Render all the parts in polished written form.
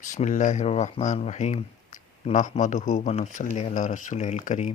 بسم اللہ الرحمن الرحیم نحمدہ ونصلی علی رسولہ الکریم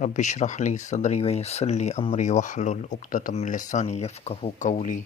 رب اشرح لی صدری ویسر لی امری واحلل عقدۃ من لسانی یفقہوا قولی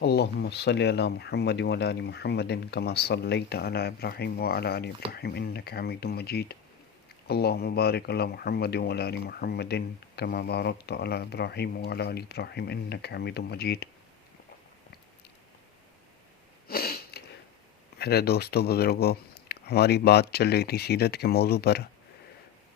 اللہم صلی علی محمد وعلی آل محمد کما صلیت علی ابراہیم وعلی آل ابراہیم انک حمید مجید اللہم بارک علی محمد وعلی آل محمد کما بارکت علی ابراہیم وعلی آل ابراہیم انک حمید مجید۔ میرے دوستوں بزرگوں، ہماری بات چل رہی تھی سیرت کے موضوع پر،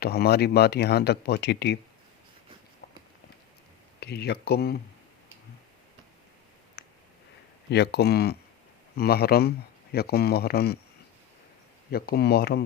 تو ہماری بات یہاں تک پہنچی تھی کہ یکم محرم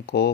کو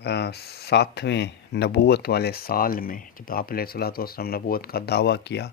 7ویں نبوت والے سال میں جب آپ علیہ الصلوۃ والسلام نبوت کا دعویٰ کیا،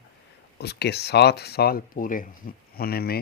اس کے 7 سال پورے ہونے میں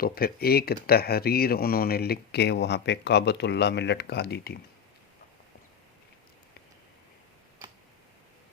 تو پھر ایک تحریر انہوں نے لکھ کے وہاں پہ کعبۃ اللہ میں لٹکا دی تھی۔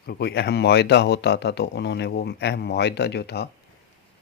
کوئی اہم معاہدہ ہوتا تھا تو انہوں نے وہ اہم معاہدہ جو تھا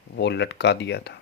وہ لٹکا دیا تھا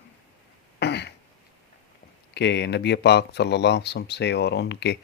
کہ نبی پاک صلی اللہ علیہ وسلم سے اور ان کے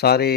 سارے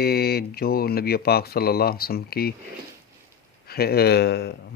جو نبی پاک صلی اللہ علیہ وسلم کی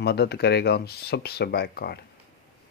مدد کرے گا ان سب سے بائیکاٹ۔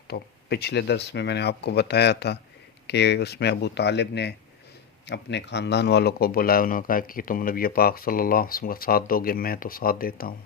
تو پچھلے درس میں نے آپ کو بتایا تھا کہ اس میں ابو طالب نے اپنے خاندان والوں کو بلایا، انہوں نے کہا کہ تم نبی پاک صلی اللہ علیہ وسلم کا ساتھ دو گے، میں تو ساتھ دیتا ہوں۔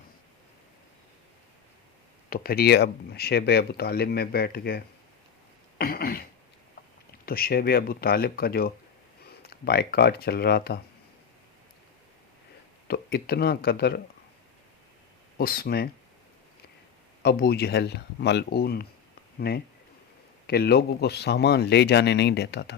تو پھر یہ اب شیب ابو طالب میں بیٹھ گئے۔ تو شیب ابو طالب کا جو بائیکاٹ چل رہا تھا تو اتنا قدر اس میں ابو جہل ملعون نے کہ لوگوں کو سامان لے جانے نہیں دیتا تھا۔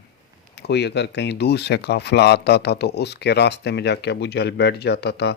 کوئی اگر کہیں دور سے قافلہ آتا تھا تو اس کے راستے میں جا کے ابو جہل بیٹھ جاتا تھا،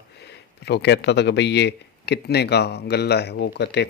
پھر وہ کہتا تھا کہ بھئی یہ کتنے کا غلہ ہے، وہ کہتے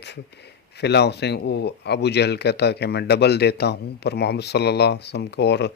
فلاں سے، وہ ابو جہل کہتا کہ میں ڈبل دیتا ہوں، پر محمد صلی اللہ علیہ وسلم کو اور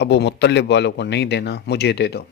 ابو مطلب والوں کو نہیں دینا، مجھے دے دو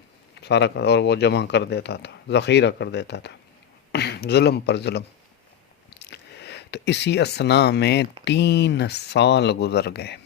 سارا، اور وہ جمع کر دیتا تھا، ذخیرہ کر دیتا تھا، ظلم پر ظلم۔ تو اسی اثناء میں 3 سال گزر گئے،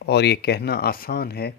اور یہ کہنا آسان ہے،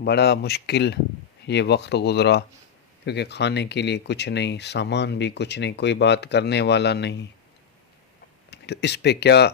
بڑا مشکل یہ وقت گزرا، کیونکہ کھانے کے لیے کچھ نہیں، سامان بھی کچھ نہیں، کوئی بات کرنے والا نہیں۔ تو اس پہ کیا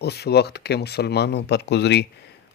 اس وقت کے مسلمانوں پر گزری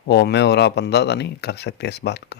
وہ میں اور آپ اندازہ نہیں کر سکتے اس بات کا۔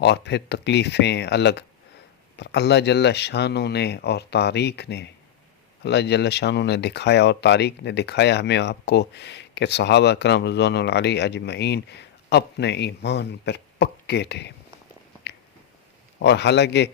اور پھر تکلیفیں الگ، پر اللہ جل شانہ نے اور تاریخ نے، اللہ جل شانہ نے دکھایا اور تاریخ نے دکھایا ہمیں آپ کو کہ صحابہ کرام رضوان اللہ علیہ اجمعین اپنے ایمان پر پکے تھے، اور حالانکہ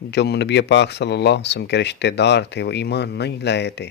جو نبی پاک صلی اللہ علیہ وسلم کے رشتہ دار تھے وہ ایمان نہیں لائے تھے،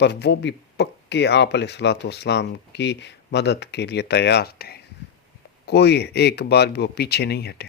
پر وہ بھی پکے آپ علیہ الصلوۃ والسلام کی مدد کے لیے تیار تھے، کوئی ایک بار بھی وہ پیچھے نہیں ہٹے۔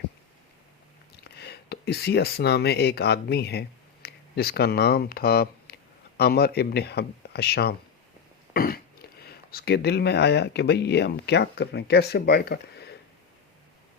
تو اسی اثناء میں ایک آدمی ہے جس کا نام تھا عمر ابن حشام۔ اس کے دل میں آیا کہ بھئی یہ ہم کیا کر رہے ہیں، کیسے بائیکاٹ،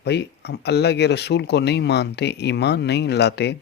بھئی ہم اللہ کے رسول کو نہیں مانتے، ایمان نہیں لاتے،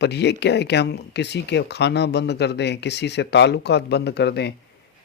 پر یہ کیا ہے کہ ہم کسی کے کھانا بند کر دیں، کسی سے تعلقات بند کر دیں،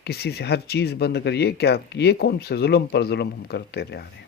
کسی سے ہر چیز بند کر، یہ کیا، یہ کون سے ظلم پر ظلم ہم کرتے رہ رہے ہیں۔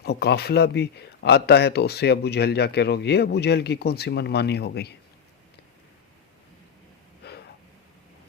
اور قافلہ بھی آتا ہے تو اس سے ابو جہل جا کے روک، یہ ابو جہل کی کون سی منمانی ہو گئی۔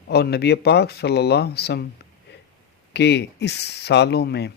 اور نبی پاک صلی اللہ علیہ وسلم کے اس سالوں میں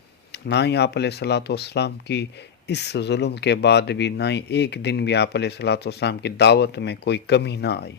نہ ہی آپ علیہ الصلوۃ والسلام کی اس ظلم کے بعد بھی نہ ہی ایک دن بھی آپ علیہ الصلوۃ والسلام کی دعوت میں کوئی کمی نہ آئی۔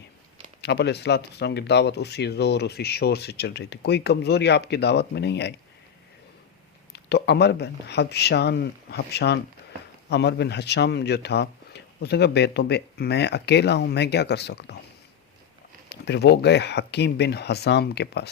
آپ علیہ الصلوۃ والسلام کی دعوت اسی زور اسی شور سے چل رہی تھی، کوئی کمزوری آپ کی دعوت میں نہیں آئی۔ تو عمر بن حشام جو تھا، اس نے کہا میں اکیلا ہوں، میں کیا کر سکتا ہوں۔ پھر وہ گئے حکیم بن حزام کے پاس۔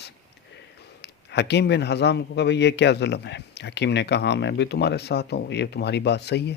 حکیم بن حزام کو کہا بھئی یہ کیا ظلم ہے۔ حکیم نے کہا ہاں میں بھی تمہارے ساتھ ہوں، یہ تمہاری بات صحیح ہے۔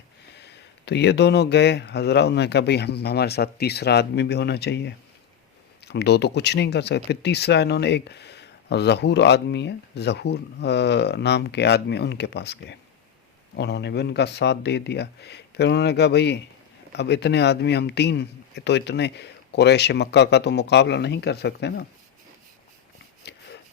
تو یہ دونوں گئے حضرات، انہوں نے کہا بھئی ہمارے ساتھ تیسرا آدمی بھی ہونا چاہیے، ہم دو تو کچھ نہیں کر سکتے۔ پھر تیسرا انہوں نے ایک ظہور آدمی ہے، ظہور نام کے آدمی، ان کے پاس گئے، انہوں نے بھی ان کا ساتھ دے دیا۔ پھر انہوں نے کہا بھئی اب اتنے آدمی ہم 3 تو اتنے قریش مکہ کا تو مقابلہ نہیں کر سکتے نا.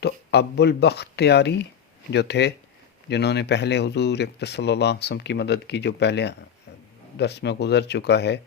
تو ابو البختیاری جو تھے، جنہوں نے پہلے حضور اقدس صلی اللہ علیہ وسلم کی مدد کی، جو پہلے درس میں گزر چکا ہے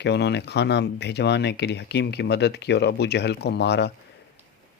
کہ انہوں نے کھانا بھیجوانے کے لیے حکیم کی مدد کی اور ابو جہل کو مارا،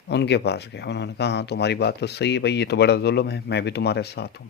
ان کے پاس گیا. انہوں نے کہا ہاں تمہاری بات تو صحیح ہے بھائی، یہ تو بڑا ظلم ہے، میں بھی تمہارے ساتھ ہوں.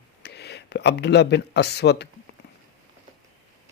پھر عبداللہ بن اسود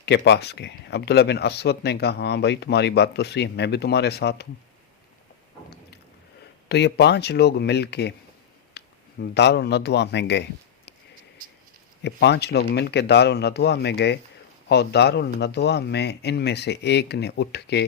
کے پاس گئے. عبداللہ بن اسود نے کہا ہاں بھائی تمہاری بات تو صحیح ہے، میں بھی تمہارے ساتھ ہوں. تو یہ 5 لوگ مل کے دارالندوہ میں گئے. یہ 5 لوگ مل کے دارالندوہ میں گئے، اور دارالندوہ میں ان میں سے ایک نے اٹھ کے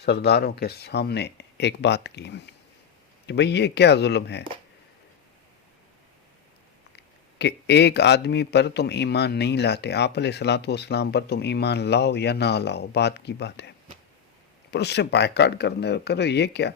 سرداروں کے سامنے ایک بات کی کہ بھئی یہ کیا ظلم ہے کہ ایک آدمی پر تم ایمان نہیں لاتے، آپ علیہ الصلوۃ والسلام پر تم ایمان لاؤ یا نہ لاؤ، بات کی بات ہے، پر اس سے بائیکاٹ کرو، یہ کیا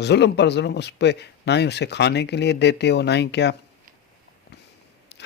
ظلم پر ظلم. اس پہ نہ ہی اسے کھانے کے لیے دیتے ہو، نہ ہی کیا،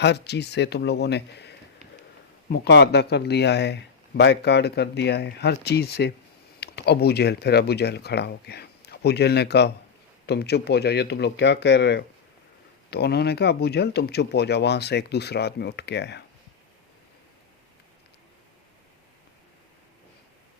ہر چیز سے تم لوگوں نے مقاطعہ کر دیا ہے، بائیکاٹ کر دیا ہے، ہر چیز سے. تو ابو جہل کھڑا ہو گیا. ابو جہل نے کہا تم چپ ہو جاؤ، یہ تم لوگ کیا کہہ رہے ہو. تو انہوں نے کہا ابو جہل تم چپ ہو جاؤ. وہاں سے ایک دوسرا آدمی اٹھ کے آیا،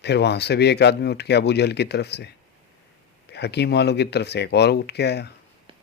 پھر وہاں سے بھی ایک آدمی اٹھ کے ابو جہل کی طرف سے، حکیم والوں کی طرف سے ایک اور اٹھ کے آیا،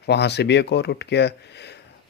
وہاں سے بھی ایک اور اٹھ کے آیا.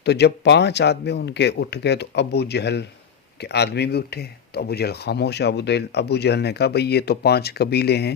تو جب 5 آدمی ان کے اٹھ گئے تو ابو جہل کے آدمی بھی اٹھے. تو ابو جہل خاموش. ابو جہل نے کہا بھئی یہ تو 5 قبیلے ہیں،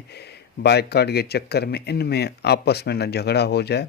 بائیکاٹ کے چکر میں ان میں آپس میں نہ جھگڑا ہو جائے.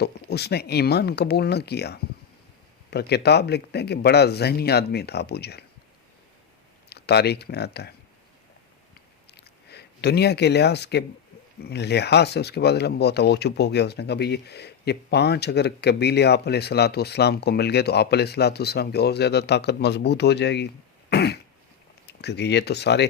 تو اس نے ایمان قبول نہ کیا، پر کتاب لکھتے ہیں کہ بڑا ذہنی آدمی تھا ابو جہل، تاریخ میں آتا ہے. دنیا کے لحاظ سے اس کے بعد علم بہت تھا، وہ چپ ہو گیا. اس نے کہا بھئی یہ 5 اگر قبیلے آپ علیہ الصلوۃ والسلام کو مل گئے تو آپ علیہ الصلوۃ والسلام کی اور زیادہ طاقت مضبوط ہو جائے گی، کیونکہ یہ تو سارے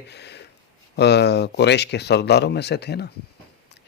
قریش کے سرداروں میں سے تھے نا،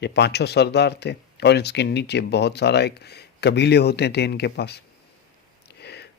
یہ 5 سردار تھے، اور اس کے نیچے بہت سارا ایک قبیلے ہوتے تھے ان کے پاس.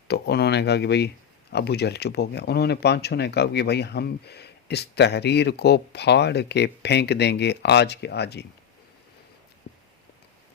تو انہوں نے کہا کہ بھئی ابو جہل چپ ہو گیا. انہوں نے 5 نے کہا کہ بھئی ہم اس تحریر کو پھاڑ کے پھینک دیں گے آج کے آج ہی.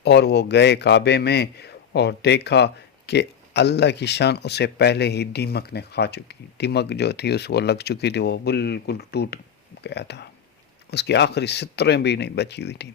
اور وہ گئے کعبے میں اور دیکھا کہ اللہ کی شان اسے پہلے ہی دیمک نے کھا چکی. دیمک جو تھی اس کو لگ چکی تھی، وہ بالکل ٹوٹ گیا تھا، اس کی آخری ستریں بھی نہیں بچی ہوئی تھی.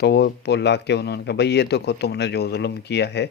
تو وہ لا کے انہوں نے کہا بھئی یہ دیکھو تم نے جو ظلم کیا ہے،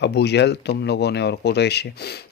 ابو جہل تم لوگوں نے اور قریش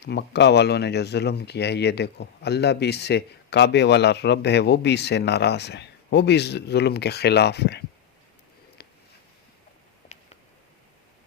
مکہ والوں نے جو ظلم کیا ہے، یہ دیکھو اللہ بھی اس سے، کعبے والا رب ہے وہ بھی اس سے ناراض ہے، وہ بھی اس ظلم کے خلاف ہے.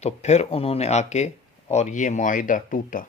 تو پھر انہوں نے آ کے اور یہ معاہدہ ٹوٹا،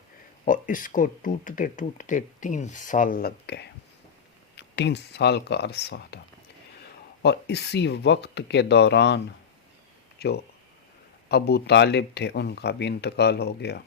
اور اس کو ٹوٹتے ٹوٹتے 3 سال لگ گئے. 3 سال کا عرصہ تھا. اور اسی وقت کے دوران جو ابو طالب تھے ان کا بھی انتقال ہو گیا،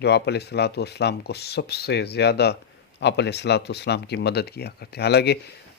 جو آپ علیہ الصلوۃ والسلام کو سب سے زیادہ آپ علیہ الصلوۃ والسلام کی مدد کیا کرتے. حالانکہ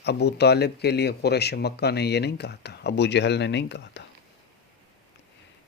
ابو طالب کے لیے قریش مکہ نے یہ نہیں کہا تھا، ابو جہل نے نہیں کہا تھا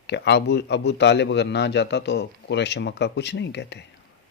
کہ ابو طالب اگر نہ جاتا تو قریش مکہ کچھ نہیں کہتے،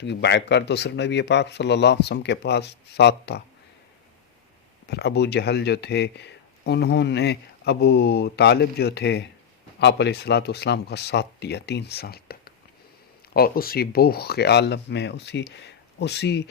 کیونکہ بائیکاٹ تو صرف نبی پاک صلی اللہ علیہ وسلم کے پاس ساتھ تھا. پر ابو جہل جو تھے انہوں نے ابو طالب جو تھے آپ علیہ الصلوۃ والسلام کا ساتھ دیا 3 سال تک، اور اسی بوخ کے عالم میں، اسی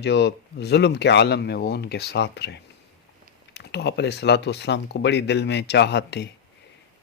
جو ظلم کے عالم میں وہ ان کے ساتھ رہے. تو آپ علیہ الصلوۃ والسلام کو بڑی دل میں چاہت تھی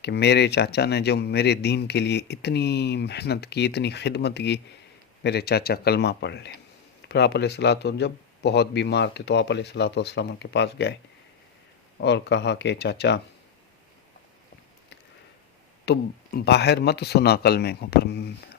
کہ میرے چاچا نے جو میرے دین کے لیے اتنی محنت کی، اتنی خدمت کی، میرے چاچا کلمہ پڑھ لے. پھر آپ علیہ الصلوۃ والسلام جب بہت بیمار تھے تو آپ علیہ الصلوۃ والسلام کے پاس گئے اور کہا کہ چاچا تو باہر مت سنا کلمے کو، پر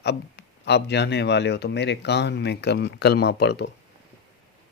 اب آپ جانے والے ہو تو میرے کان میں کلمہ پڑھ دو،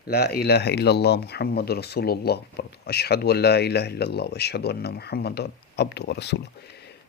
لا الہ الا اللہ محمد رسول اللہ پڑھ دو، اشہد ان لا الہ الا اللہ واشہد ان محمد عبدہ ورسولہ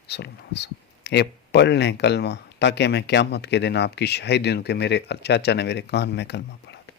صلی اللہ علیہ وسلم. یہ پڑھ لیں کلمہ تاکہ میں قیامت کے دن آپ کی شاہدی ہوں کہ میرے چاچا نے میرے کان میں کلمہ پڑھا تھا.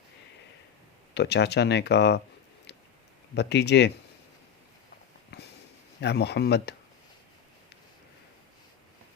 تو چاچا نے کہا بھتیجے یا محمد،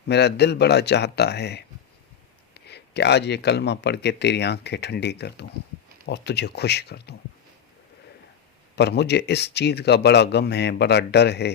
میرا دل بڑا چاہتا ہے کہ آج یہ کلمہ پڑھ کے تیری آنکھیں ٹھنڈی کر دوں اور تجھے خوش کر دوں، پر مجھے اس چیز کا بڑا غم ہے، بڑا ڈر ہے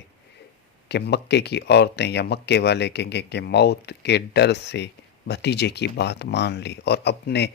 کہ مکے کی عورتیں یا مکے والے کہیں گے کہ موت کے ڈر سے بھتیجے کی بات مان لی اور اپنے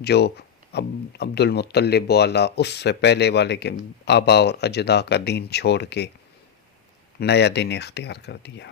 جو عبد المطلب والا اس سے پہلے والے کے آبا اور اجداد کا دین چھوڑ کے نیا دین اختیار کر دیا۔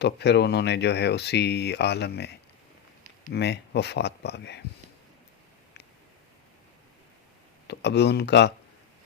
تو پھر انہوں نے جو ہے اسی عالم میں وفات پا گئے۔ تو ابھی ان کا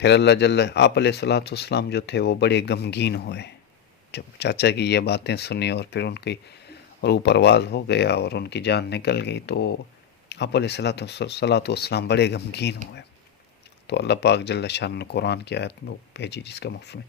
پھر اللہ جل آپ علیہ الصلوۃ والسلام جو تھے وہ بڑے غمگین ہوئے جب چاچا کی یہ باتیں سنی، اور پھر ان کی روح پرواز ہو گیا اور ان کی جان نکل گئی، تو آپ علیہ الصلوۃ والسلام بڑے غمگین ہوئے۔ تو اللہ پاک جل شان نے قرآن کی آیت میں بھیجی جس کا مفہوم ہے،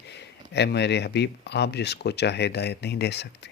اے میرے حبیب، آپ جس کو چاہے ہدایت نہیں دے سکتے،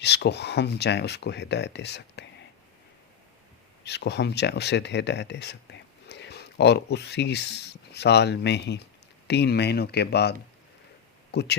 جس کو ہم چاہیں اس کو ہدایت دے سکتے ہیں، جس کو ہم چاہیں اسے ہدایت دے سکتے ہیں۔ اور اسی سال میں ہی 3 مہینوں کے بعد کچھ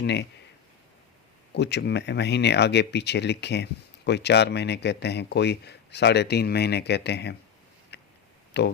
مہینے آگے پیچھے لکھیں، کوئی 4 مہینے کہتے ہیں، کوئی 3.5 مہینے کہتے ہیں، تو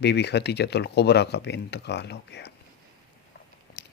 بی بی خدیجۃ الکبریٰ کا بھی انتقال ہو گیا۔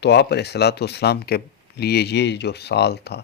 تو آپ علیہ الصلوۃ والسلام کے لیے یہ جو سال تھا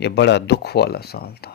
یہ بڑا دکھ والا سال تھا،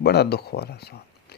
بڑا دکھ والا سال،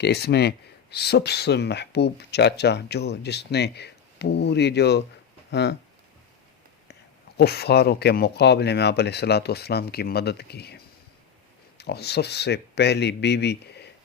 کہ اس میں سب سے محبوب چاچا جس نے پوری جو کفاروں کے مقابلے میں آپ علیہ الصلوۃ والسلام کی مدد کی ہے، اور سب سے پہلی بیوی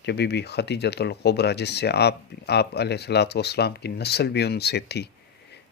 جو بی بی خدیجۃ الکبریٰ، جس سے آپ علیہ الصلوۃ والسلام کی نسل بھی ان سے تھی،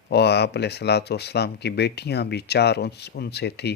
اور آپ علیہ الصلوۃ والسلام کی بیٹیاں بھی 4 ان سے تھی،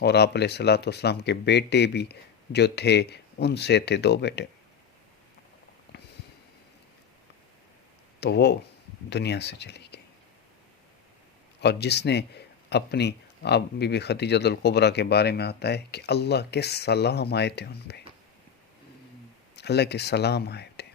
اور آپ علیہ الصلوۃ والسلام کے بیٹے بھی جو تھے ان سے تھے 2 بیٹے، تو وہ دنیا سے چلی گئی۔ اور جس نے اپنی بی بی خدیجۃ الکبریٰ کے بارے میں آتا ہے کہ اللہ کے سلام آئے تھے ان پہ، اللہ کے سلام آئے تھے،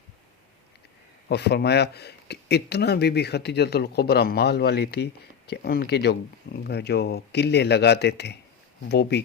اور فرمایا کہ اتنا بی بی خدیجۃ الکبریٰ مال والی تھی کہ ان کے جو قلعے لگاتے تھے وہ بھی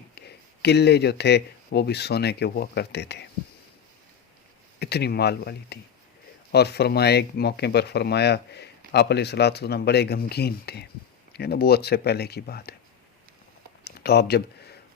قلعے جو تھے وہ بھی سونے کے ہوا کرتے تھے، اتنی مال والی تھی۔ اور فرمایا ایک موقع پر فرمایا آپ علیہ الصلوۃ والسلام بڑے غمگین تھے، یہ نبوت سے پہلے کی بات ہے، تو آپ جب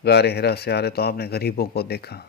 غار حرا سے آ رہے تو آپ نے غریبوں کو دیکھا،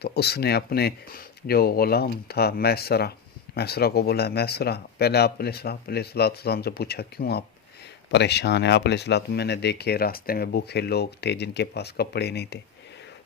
تو اس نے اپنے جو غلام تھا میسرہ کو بولا، میسرہ، پہلے آپ علیہ الصلوۃ والسلام سے پوچھا کیوں آپ پریشان ہیں؟ آپ علیہ الصلوۃ میں نے دیکھے راستے میں بھوکے لوگ تھے جن کے پاس کپڑے نہیں تھے،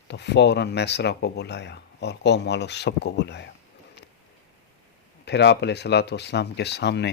تو فوراً میسرہ کو بلایا اور قوم والوں سب کو بلایا۔ پھر آپ علیہ الصلوۃ والسلام کے سامنے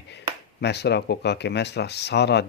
میسرہ کو کہا کہ میسرہ سارا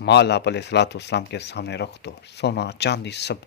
مال آپ علیہ الصلوۃ والسلام کے سامنے رکھ دو، سونا چاندی سب،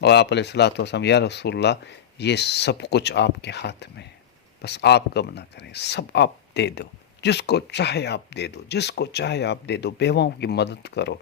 اور آپ علیہ الصلوۃ والسلام، یا رسول اللہ یہ سب کچھ آپ کے ہاتھ میں ہے، بس آپ کم نہ کریں، سب آپ دے دو، جس کو چاہے آپ دے دو، جس کو چاہے آپ دے دو، بیواؤں کی مدد کرو،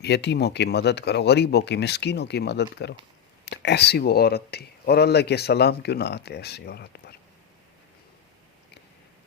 یتیموں کی مدد کرو، غریبوں کی مسکینوں کی مدد کرو۔ تو ایسی وہ عورت تھی، اور اللہ کے سلام کیوں نہ آتے ایسی عورت پر۔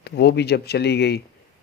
تو وہ بھی جب چلی گئی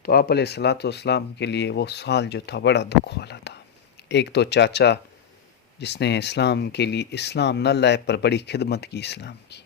تو آپ علیہ الصلوۃ والسلام کے لیے وہ سال جو تھا بڑا دکھ والا تھا۔ ایک تو چاچا جس نے اسلام کے لیے اسلام نہ لائے پر بڑی خدمت کی اسلام کی،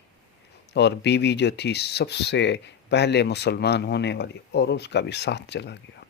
اور بیوی جو تھی سب سے پہلے مسلمان ہونے والی، اور اس کا بھی ساتھ چلا گیا۔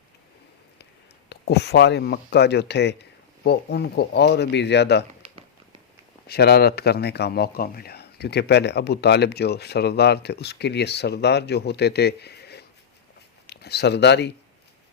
تو کفار مکہ جو تھے وہ ان کو اور بھی زیادہ شرارت کرنے کا موقع ملا، کیونکہ پہلے ابو طالب جو سردار تھے اس کے لیے سردار جو ہوتے تھے سرداری،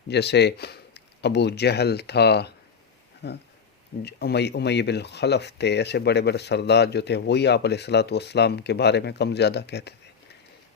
جیسے ابو جہل تھا، امیہ بن خلف تھے، ایسے بڑے بڑے سردار جو تھے وہی آپ علیہ الصلوۃ والسلام کے بارے میں کم زیادہ کہتے تھے۔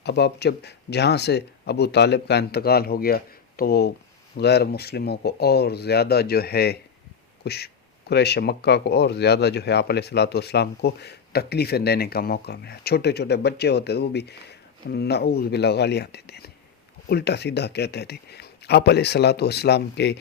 اب آپ جہاں سے ابو طالب کا انتقال ہو گیا تو وہ غیر مسلموں کو اور زیادہ جو ہے کچھ قریش مکہ کو اور زیادہ جو ہے آپ علیہ الصلوۃ والسلام کو تکلیفیں دینے کا موقع ملا۔ چھوٹے چھوٹے بچے ہوتے تھے وہ بھی نعوذ باللہ گالیاں دیتے تھے، الٹا سیدھا کہتے تھے، آپ علیہ الصلوۃ والسلام کے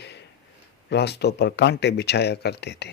راستوں پر کانٹے بچھایا کرتے تھے،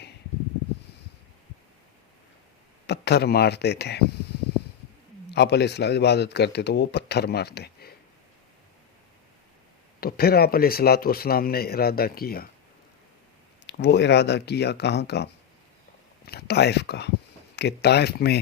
پتھر مارتے تھے، آپ علیہ السلام عبادت کرتے تو وہ پتھر مارتے۔ تو پھر آپ علیہ الصلوۃ والسلام نے ارادہ کیا، وہ ارادہ کیا کہاں کا طائف کا، کہ طائف میں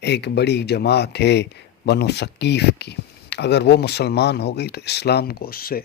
ایک بڑی جماعت ہے بنو ثقیف کی، اگر وہ مسلمان ہو گئی تو اسلام کو اس سے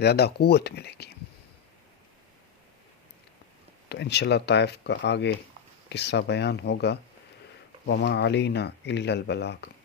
زیادہ قوت ملے گی۔ تو انشاءاللہ طائف کا آگے قصہ بیان ہوگا۔ وما علینا الا البلاغ۔